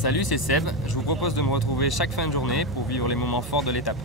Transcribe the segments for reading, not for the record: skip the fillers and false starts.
Salut, c'est Seb. Je vous propose de me retrouver chaque fin de journée pour vivre les moments forts de l'étape.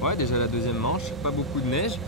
Ouais, déjà la deuxième manche, pas beaucoup de neige,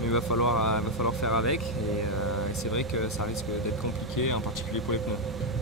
mais il va falloir faire avec. Et c'est vrai que ça risque d'être compliqué, en particulier pour les pneus.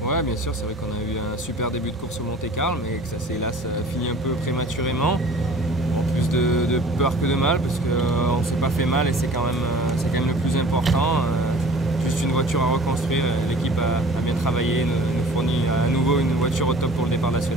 Ouais, bien sûr, c'est vrai qu'on a eu un super début de course au Monte-Carlo, mais que ça s'est hélas fini un peu prématurément. En plus de peur que de mal, parce qu'on ne s'est pas fait mal et c'est quand même le plus important. Juste une voiture à reconstruire, l'équipe a bien travaillé, nous fournit à nouveau une voiture au top pour le départ de la Suède.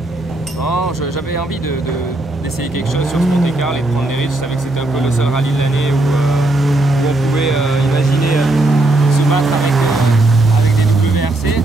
J'avais envie d'essayer quelque chose sur ce Monte-Carlo et de prendre des risques. Je savais que c'était un peu le seul rallye de l'année où on pouvait imaginer se battre avec des WRC.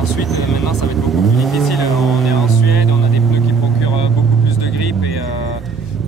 Ensuite, maintenant ça va être beaucoup plus difficile. On est en Suède, on a des pneus qui procurent beaucoup plus de grippe et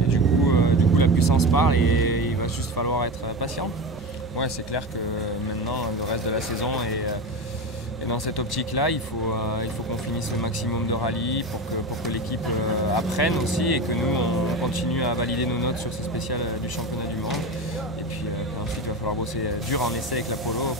du coup la puissance parle et il va juste falloir être patient. Ouais, c'est clair que maintenant le reste de la saison est dans cette optique-là. Il faut qu'on finisse le maximum de rallyes pour que l'équipe apprenne aussi et que nous on continue à valider nos notes sur ce spécial du championnat du monde. Et puis ensuite il va falloir bosser dur en essai avec l'Apollo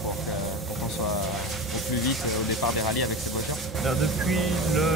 pour qu'on soit au plus vite au départ des rallyes avec cette voiture. Alors depuis le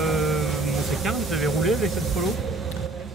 Monte-Carlo, vous avez roulé avec cette Polo?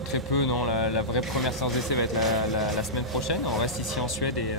Très peu, non. La vraie première séance d'essai va être la semaine prochaine. On reste ici en Suède et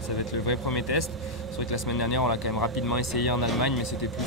ça va être le vrai premier test. C'est vrai que la semaine dernière, on l'a quand même rapidement essayé en Allemagne, mais c'était plus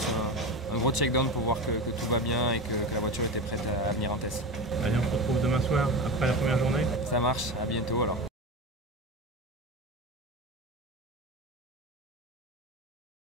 un gros check-down pour voir que tout va bien et que la voiture était prête à venir en test. Allez, on se retrouve demain soir, après la première journée. Ça marche, à bientôt alors.